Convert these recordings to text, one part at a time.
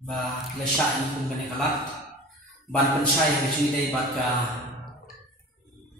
ba lesha ini pun bane kalat ban pensyai yang dicuri bat ka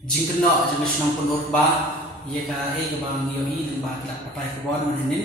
jingkeno jeng senang pun ba ye ka e ka bang yoi nang ba kelak papai ke bon manin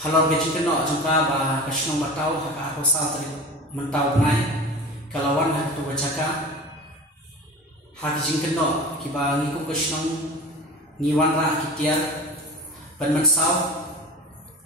halor ke jingkeno jengka ba ka senang batau ha ka sal tadi mentau ngai kalawan ha tu bacaka ha jingkeno ki ba ngi ku senang ngiwan ra kitiar ban mensau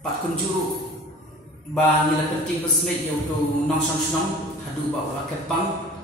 pak kunjuru ba nila penting besmet yau tu nong song senong hadu ba wala kepang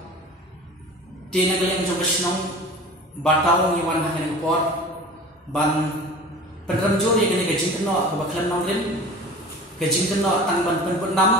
tina galing jong senong batau ngiwan ha kene pot ban penram jori kene gajing keno ka baklan nong rim gajing keno tang ban pen nam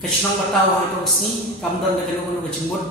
kesnong batau ha to sni kamdan da kene kono gajimut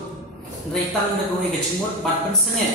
reitang da kono gajimut ban pen sene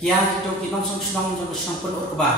ya to ki nong song senong jong senong pen or ba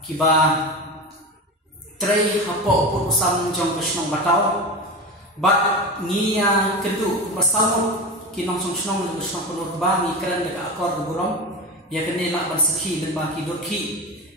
kiba tray hapo pun usam jong kesnong batau bat ngia kedu masamu kinong song senong jong kesnong pun or ba ni keren da akor gurom ya kene lak ban sekhi dan baki dorki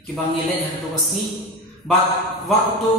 kiba ngele ha to wasni bat waktu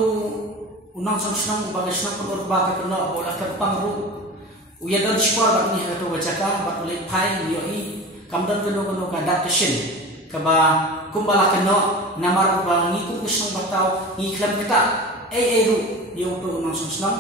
unang song senong ba kesnong pun or ba ka kena bola ka pangru uya don shwar bat ni ha to bacaka bat le pai yoi kamdan keno kono ka adaptation kaba kumbala keno namar ba ngi ku kesnong batau ngi klam kita ru yo to nong song senong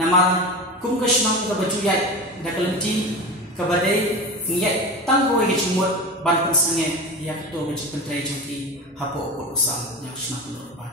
namar kum kesnong ka bajuyai da kalenti kabadai ngi tang ko ge chimut ban pensenge ya to ge chipentrai jongki hapo ko usam yang senang pun ba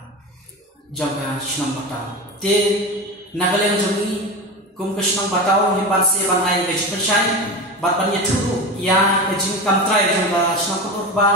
jongka senang batau te nagaleng jongi kum kesnong batau ni panse ban ai ge chipenshai bat ban ye thuru ya ge jing kam trai jongka senang pun ba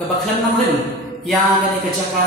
ke baklan namlen ya gani ke jaka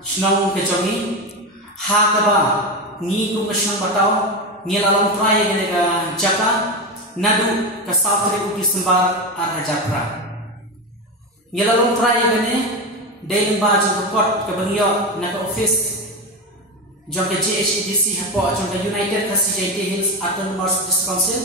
senang ke jongi ha ka ba ngi kum kesnong batau ngi lalong trai gani ke jaka nadu ke sautri uki sembar arha japra ngilalong try gane daily ba jong kot ke bangyo na ka office jong ke GHEDC hapo jong ke United Cascade Hills Autonomous Council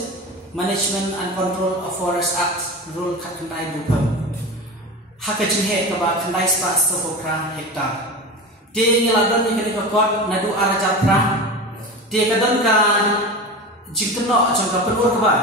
Management and Control of Forest Act rule khandai dupa haka jinghe ka ba khandai spa stokra hektar te ngiladon ni ke kot nadu arha japra te kadon ka jingkeno jong ka penur ba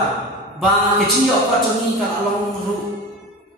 ba ke jingyo kot jongi ka along ru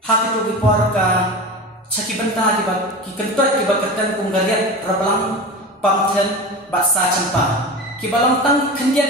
hak itu dipor ka chaki benta ki kentoi ki bakatan kunggariat rablang pamthen baksa champa ki balang tang khendian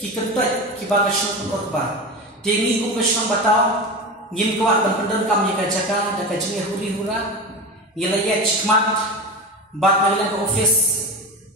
ki kentoi ki bagashu utba tingi ku kesong batau ngim kwa ban pendon kam ni ka jaka da ka jingi huri hura ngilaya chikmat bat ngalang ka office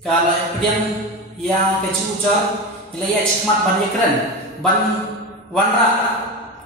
kala pedian ya ke chuja ngilaya chikmat ban yakran ban wanra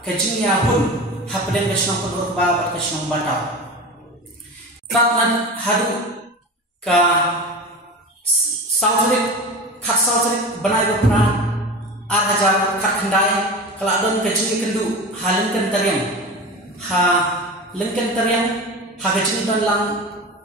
ka jingi hun hapden kesnong pun ba bat kesnong batau tratlan hadu ka sautrik khat sautrik banai bapra ajar khat khandai kaladon ke jingi kendu haleng kan tariang ha lengkan tariang ha ke jingi don lang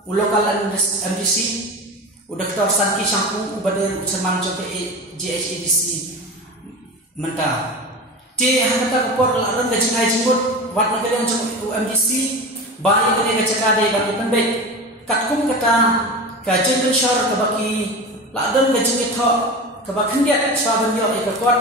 ulokalan MDC udah kita sanki sangku ubade seman joke GHEDC menta te hakata ko kaladon ke jingi jimut wat naga yang jong UMDC bani kene ka caka dai baki pendek katkum kata ka jengkel syar ka baki ladon ka jingi tho ka bakhan dia swaban yo ka kot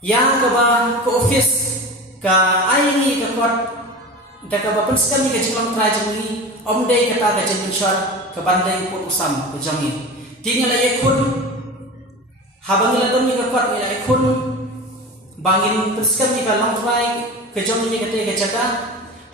yang ka ba ka office ka ai ka kot da ka ba penskam ni ka jinglang tra jingi om dai kata ka jengkel syar ka bandai ko usam ka jangi tinggal ai khun habang ladon ni ka kot ni ai khun bangin penskam ni ka long trai kejong ni kate ke jaga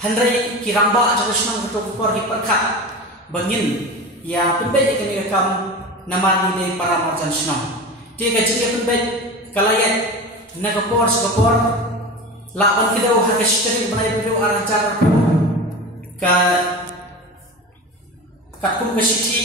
handrai kiramba jaga senang to por di perkha bangin ya penbe ke ni kam nama ni para marjan senang te ke jige penbe kalayat na ka por la ban kidau ha ke shitri banai video arajar ka kum ke shiti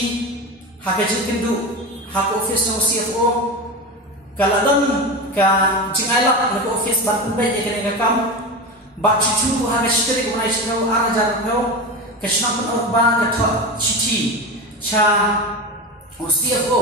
ha ke jindu ha ko office no CFO kaladon ka jingailak na ko office ban penbe ke ni kam ba chichu ha ga shitri ko nai shino arajar no kesna pun orba ka tho chichi cha CFO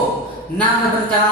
na benta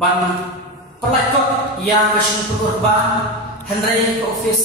ban pelakot yang kesna pun orba handrai ko office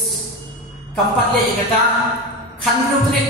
kampat le kata khan ru trik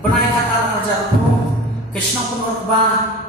banai khat arajar ko kesna pun orba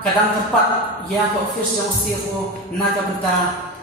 kadang tempat ya ke office yang CFO naga benta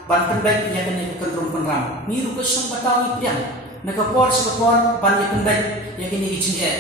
ban pendek ya kene ke kendrung penram ni ru ke song batau ni pian naga por sekor ban ya pendek ya kene ki jinge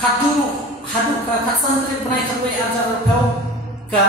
hadu ka khasan tri banai kharwe ajar kau ka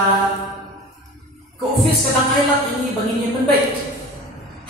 ke office kadang ailat ini bangin ya pendek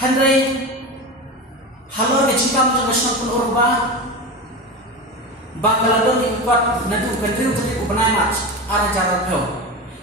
handrai halo ke cikam ke song pun urba bakaladon ikut nadu kendriu tri banai mat arah jalan kau.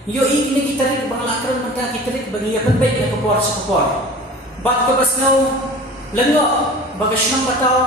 Yo ini kita rik bangalakran menta kita rik bagi ya penbaik ya kepor sekepor. Bat kebas ngau lengok bagasnang batau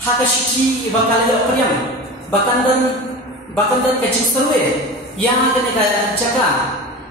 hakashiki bakal ya priam bakan dan kecil serwe yang akan kita jaga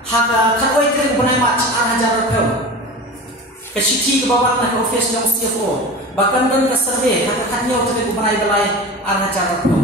haka kawai trik benai mat arah jalan kau. Kashiki ke bawah nak office yang CFO bakan dan ke serwe haka katnya trik benai balai arah jalan kau.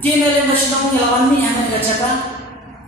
Tiada yang nasional ngelawan ni akan dibacakan,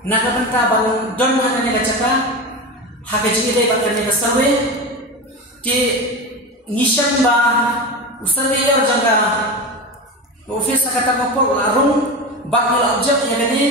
nak benta baru don akan dibacakan, hak jadi dia bakal dibacakan. Ti nishan ba usai dia jaga office kata kapor larung bak ngela objek yang ini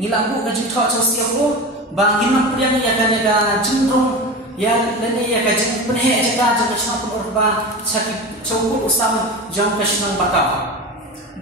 ngilabu gaji thok sosial ko bang ginam yang kan ada cenderung yang ini ya gaji penhe jaga nasional pun urba sakit cowok usam jam nasional bakal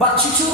bak cucu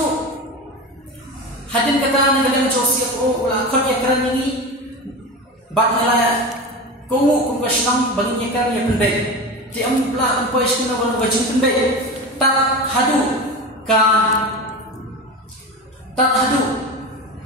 hadin kata negara sosial ko lakon ya keran ini bak ngela kongu kongkasional bagi nyekar ya pendek ti ampla ampai skena wan bajing pendek tak hadu ka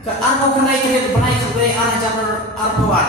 armo kenai kere banai kere arah jabar arbawan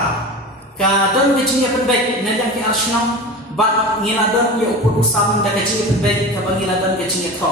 ka don bajing ya pendek nadang ki arsenal bak ngiladon ya upur usam da bajing pendek ka bangiladon bajing ya tho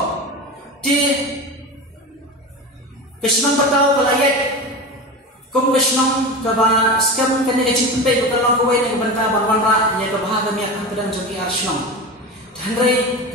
ti kesenang patau kelayek kum kesenang kaba skam kene kecil pendek kalau kowe ni benta banwanra ya kebahaga mi akan pedang joki arsenal tandrai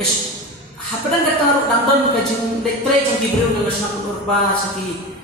hapedan kata ru dangdon kajing dektre jang diberi ke kesenang urba segi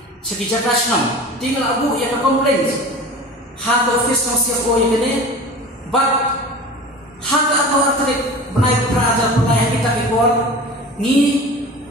jaga senang tinggal abu ya ke komplain hak office no CFO ya kene bak hak atau artrik benai berada pelai kita kebor ni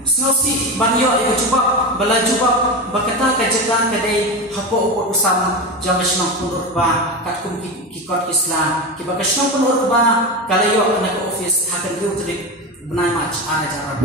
Snosi banyo yang cuba bela cuba bakata kajekan kadai hapo upur usam jaga senang punur ba katkum kikot Islam kiba senang punur ba kalayo na ke office hakan riu trik benai mach ana jarak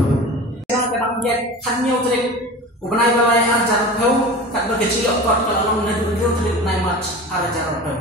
jangan kadang get hanyo trik benai balai ana jarak kau kat berkecil kot kalau na riu trik benai mach ana jarak kau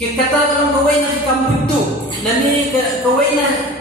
kita kalau kowe na kamu itu dan ni kowe na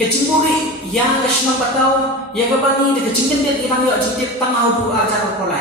kecimburi yang kesenang batau yang kebangi de kecingin dia irang yo jitip tangau du ajar kolai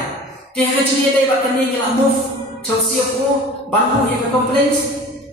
dia kecili dia bakal ni nyela move sosial ko bantu yang ke complaints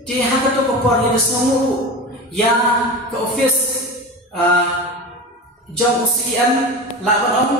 dia hak tu kopor dia semua yang ke office jam UCM lawan on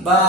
ba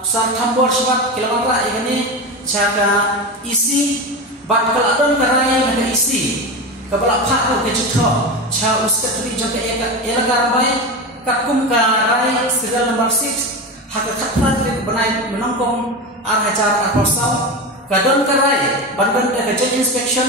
sar thambor sebat kilometer ini jaga isi bak keladon karai nak isi kabala pak ke jitho cha uskat tri jaga elagar bai kakum karai serial nomor 6 hak khatrat benai menongkong arhajar aposal kadon karai bandan ke jaga inspection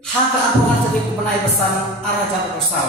hak apuan tri benai besar arhajar aposal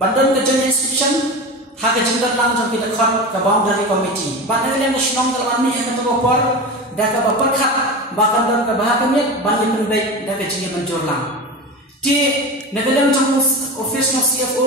bandan ke jaga inspection hak jingdan lang jang kita khot ke boundary committee bandan yang nasional dalam ni yang terkopor dah ke baperkhat bahkan dan ke bahagian banyak penbaik dah ke jingga menjorlang di negara jang office no CFO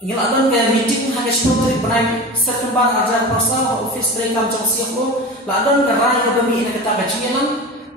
ngiladan ke meeting hak sponsor benai September ajar pasal office mereka jang CFO ladan ke rai ke demi nak kata ke jinglan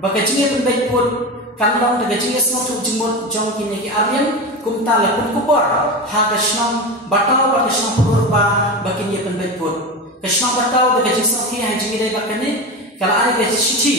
baka jingga penbaik pun kanlong de jingga semua jimut jang kini ki alian kumta la pun kubor hak snam batau ba snam purba bakin ye penbaik pun ke snam batau de jingga ki ha jingga dai bakane kalau ada ke cici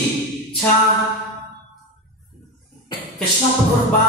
cha kesnong purba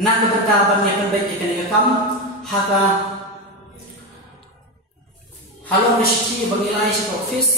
nak bertaban yang baik ikan kam haka halo cici bangilai si office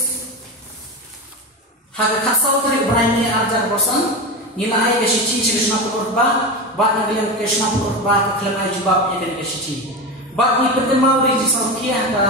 haka kasau tadi berani ajar bosan nilai ke cici kesnong purba bak nagian kesnong purba kelemai jubab ikan ke cici bak ni pentemau di sangkia haka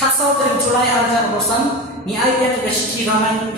kasau tadi julai ajar bosan ni ayat yang kasih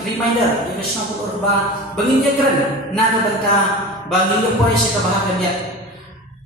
reminder yang kesana pun urba bangin dia keren nak benta bangin dia poin saya kebahagiaan dia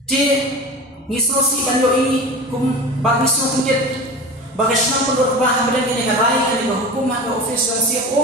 ti ngisosi bandoi kum bagisno tunjet bagasna pun urba hamdan ini karai ini hukum ada office dan CFO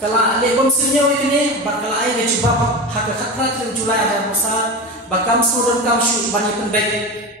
kala le bom sinyo ini bakal ai ke coba hak khatra ke julai ada masa bakam surun kam shu bani pendek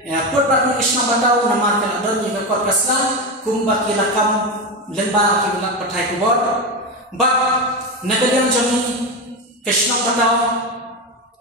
ya put bak ni isna batau nama kala don ni kot kasla kumba kila kam lemba ki bulak pathai ko bot bak nagalian jami krishna batau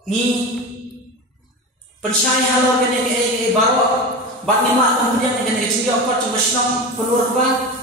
ni pensyai halor kene ke baro bak ni mak kemudian kene ke jiyo kot krishna pelur ba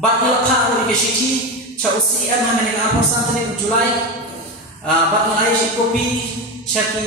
bak ni lakha ko ke shichi cha usi an hamene ka aposan tani julai bak ni ai kopi chaki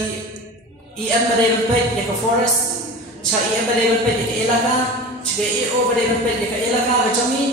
em pada pet ke forest cha em pada pet ke elaka cha eo pada pet ke elaka ke jomi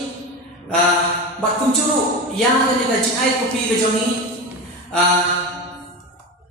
bak kuncuru yang ni ka jingai kopi ke jomi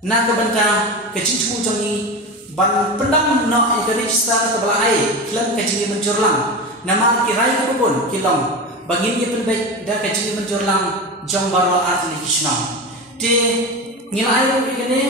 na ka banta ke cincu jomi ban pendam no ke register ke balai klan ke jingi menjurlang nama kirai ke pun kilong bagi dia penbaik dah ke jingi menjurlang jong baro atli kishna ti ngilai ko kene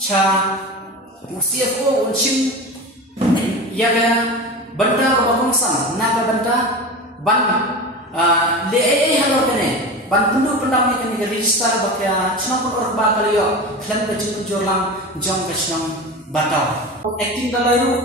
cha usia ko uncim ya ga benda ko sam na ga benda ban le halo kene ban pundu pendam ni kene register bakya chna ko or ba kaliyo klan ke jingi menjurlang jong ke chna batau acting dalaru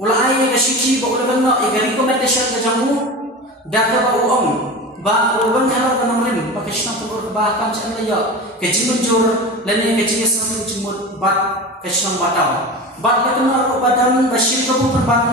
ulai ke shichi ba ulaban no e recommendation ke jamu da ba uong ba ulaban halo kana mrim pa krishna pur ba kam chan la yo ke jimun jur lani ke chi sam jumut bat krishna batau bat le kana ro badan bashir ko pur ban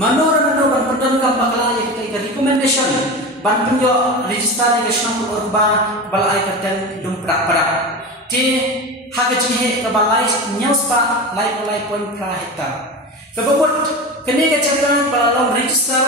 manor ban padan kam bakla ye ke recommendation ban punyo register krishna pur ba balai katan dum prak ti haga chi ke balai nyaus pa lai point pra hektar kebobot kene ke cakap balalong register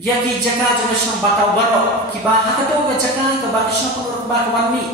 yaki jaka jomashno batau baro kiba hakato ke cakap ke bakishno pur ba kwami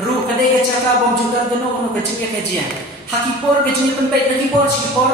ru kade ke cakap bom juga geno ono ke jia ke jia hakipor ke jia penpai hakipor sikipor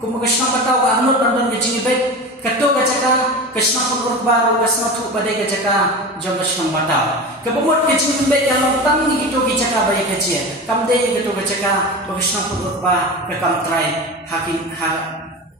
kumukashno batau ka anut dan ke jia baik kato ke cakap kishno pur ba ru kasno thu bade ke cakap jomashno batau kebobot ke jia penpai yang tang ni kito ke cakap baik ke jia kamde ke to ke cakap bakishno pur ba ke kam try hakin ha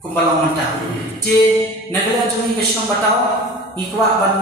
kumbalong manta je nagala jumi krishna batao ikwa ban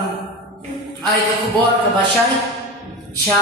ai ka kubor ka bashai sha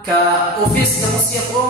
ka office ka musiapo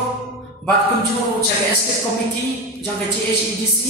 bat kunjuru cha ka estate committee jang ka GHEDC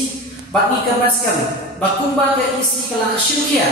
bat ni ka baskam bakumba ka isi kala shirkia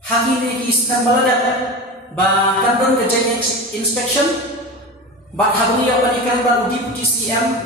hakine ki istan baladat ba kandon ka jang inspection bat habni ya banikan baru deputy CM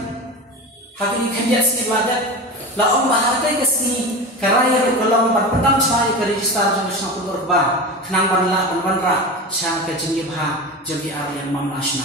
hakini kandiat si baladat la om bahagai ke sini karaya ru kalau pertama saya ke register jong Krishna pur ba khnang banla banra sang ke jingi bha jagi aryan mamlasna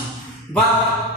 ba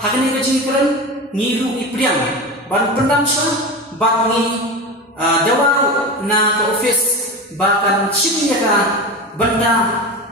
hakini ke jingi keren ngiru ipriang ban pendam sa ba ngi dawaru na ke office ba kan chimnya ka benda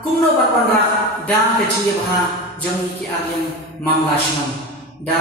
kumno banra da ke jingi bha jagi ki aryan mamlasna da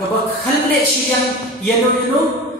ke ba khalble siyang yeno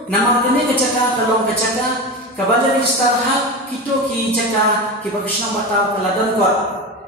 nama kene kecaka kalong kecaka kabala register hak kito ki caka ki bakishna batau kaladan ko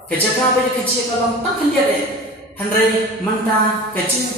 kecaka beli kecil kalong tak dia de handrai manta kecil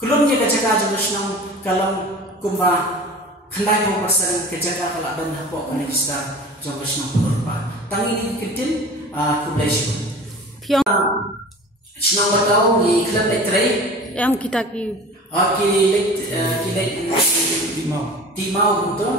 kulum je kecaka jabishna kalong kumba khandai ko persen kecaka kaladan hapo register jabishna purba tangi kitin kublai shi pion shna batau ni klub etre em kita ki timau betul.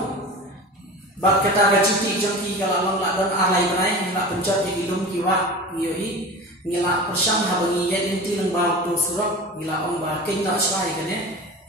Bak kata gacuti jangki kalau lang dan alai berai ngilak pencot di gilum kiwa ngiyoi ngilak persang habangi yat inti lang bau tu surak ngilak ong ba king tak sai kan ya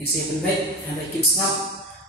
isi penbaik hendak kim snap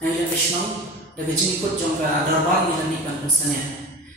yang yang krishnong dan gajing ikut jangka darbar ngilak ni ban pensanya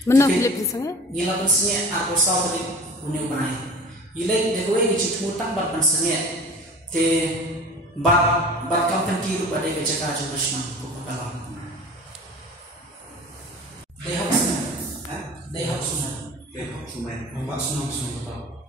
menang pilih pensanya ngilak pensanya aku saw tadi punya berai ngilak dekoe gajing mutang ban pensanya te bat kam kanti pada kecaka Krishna ko pakalam they have suna mbak suna batau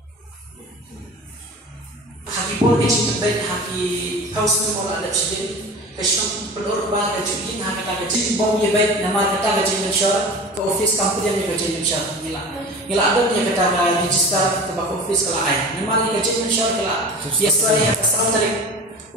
haki pol ke cinta haki house tu mola ada sedih Krishna pelur ba ke cikin haka ta ke bom ye baik nama kata ke cikin syar ke office company yang ke cikin syar ngila ada dia kata ke register ke bak office kala ai nama ke cikin syar kala biasa ya kasam tarik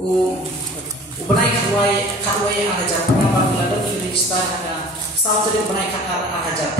ubanai katwai ahajar nama bila ada register ada saut dari ubanai katar ahajar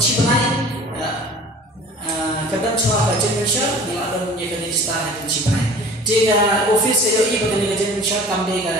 cibai kadang cuma kerja Indonesia bila ada punya kerja start itu cibai jika office itu ibu kerja Indonesia kami ke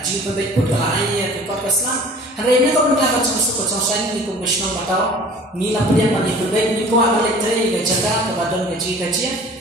jiwa berikut ayah ke kota Islam hari ini kau mendapat masuk ke sana ni komisioner batau ni lah dia bagi berbaik ni kau ada leteri ke jaga ke badan gaji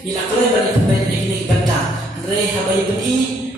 ila kelai bagi berbaik ni benda hari habai beri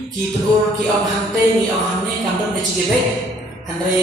ki pelur ki orang hantai ni orang ni kamdan gaji berbaik hari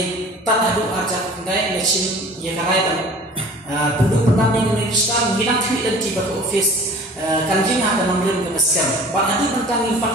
tak ada arjak kendai mesin ya karai bang penduduk pertama yang Islam hilang kami dan tiba ke office kanjing akan memberi ke masker bahagia tentang infak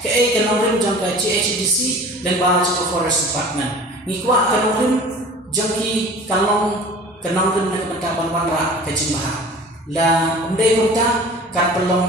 ke nombor jangka GHDC dan bahasa Forest Department ni kuat ke nombor jangki kalong ke nombor nak pentaban wanra ke jemaah la umdai kota kan pelong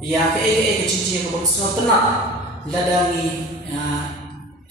ya ke cici ke bangsa tenang la dangi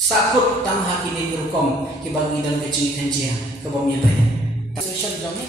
sakut tang hak ini dirukom ke bagi dan ke cici kanjia ke bomnya baik session jami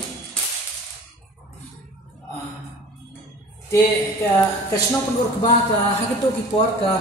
te ka snow pun urkba ka hagito ki por ka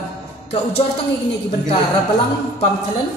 ujar tangi gini ki bentar rapalang pamthalan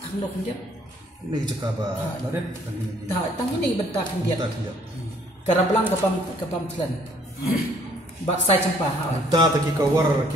thang lok dia ini jaka ba laret tangi ni bentar dia ka rapalang ka pamthalan bak sai champa ta ta ki kawar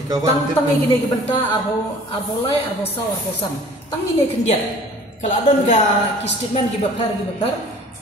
tangi gini ki bentar arbo lai arbo saw arbo san tangi ni kendia kalau ada ga ki statement ki bapar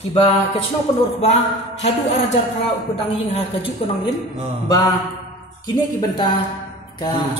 kiba kecno penur ba hadu arajar pra ukudang ying ha kaju konongin ba kini ki benta ka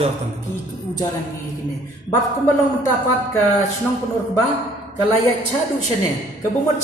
ujaran ni kini bab kumbalong mendapat ke senong penur ba kalaya chadu shene ke bomot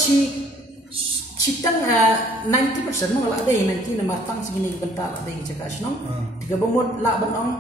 citang 90% mong la ada 90 na matang segini benta la ada jaka senong tiga bomot la benong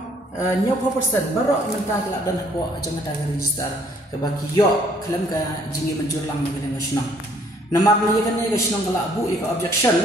nyopo persen baru menta la dan ko jangan ada register ke baki yo klaim ka jingi menjurlang dengan senong nama ni kan ni kesenong kalau abu iko objection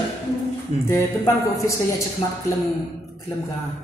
te penpan ko office kaya cekmat klaim ka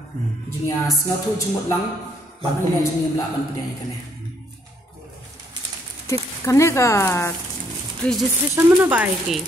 jinga ngatu jumut lang bang ni jingi melaban pedai kan ni te kane ka registration mana baik ke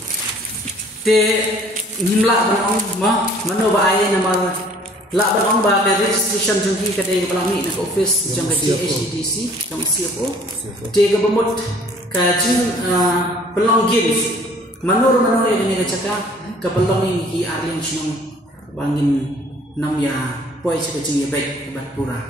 te nimla bang mano baik nama la bang ba registration jungki kadai pelang ni nak office jang ka GHDC jang CFO te ka bomot kajin pelong games manur yang ini cakap ke pelong ini ki arling sinong bangin nam ya poi sekecil ya baik kebat pura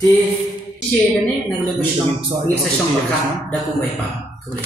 ti kene nang le sinong ni sesong baka daku baik pa keboleh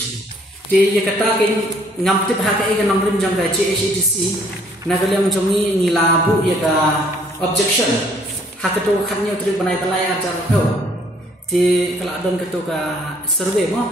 ti ya kata ke ngamti bahaka ke nang rim jang ga GHDC nagalem jongi ni labu ya ka objection hakato khanyo tri banai talai ajar di kalau adon ketua survei mo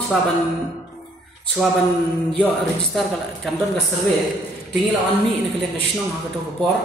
swaban yo register kalau kantor ke survei tinggi lawan mi ini kalian nasional hak ketua por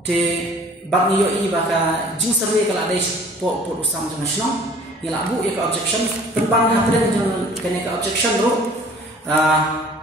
di bab yo i baka jing survei kalau ada po usam nasional ya labu ya ke objection penpan hapren jeng kene ke objection ro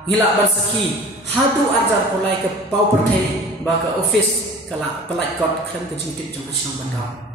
ngila barsaki hadu ajar polai ke pau pertai baka office kalau pelai kot kan ke jing tip jeng nasional bandar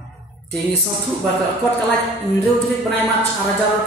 tinggi satu baka kuat kalai indru trik benai mat arajar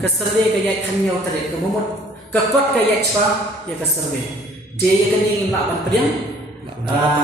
ke survei ke yai kanyo trik ke momot ke kuat ke yai chpa ya ke survei je ya kini laban pediang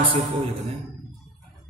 CFO ya kan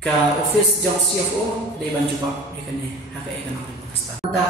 ke office jong CFO de ban juba ya kini hak e kan Pakistan ta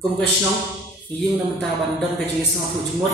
kumkesno yung namta bandan ke jing satu jumut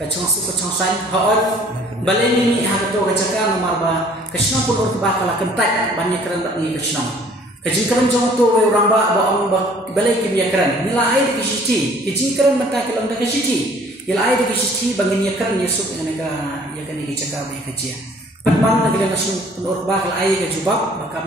ke chong su ke chong sai haot balai ni hak to ke caka nomor ba kesno pun ke bakala kentai banyak keren ni kesno kejingkaran jong tu orang ba baong ba balai ke biya keren nila ai de kishiti kejingkaran mata ke lamda kishiti ila ai de kishiti bangin ya keren yesuk nga ya kan ni caka ba kejia penman na gila nasu penor ba kala ai ke jubab bakam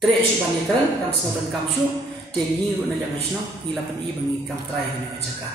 tre shi ban ya keren kam sodan kam shu tengi ru na jang nasno ila pen i bangi kam trai ni caka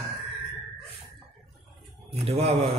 ni dewa ba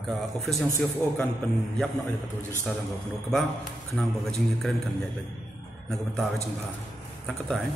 ka office yang CFO kan pen yap na ya ka register jang ka penor ba kenang ba jing ya keren kan ya ba nak bentar ke jumpa tak kata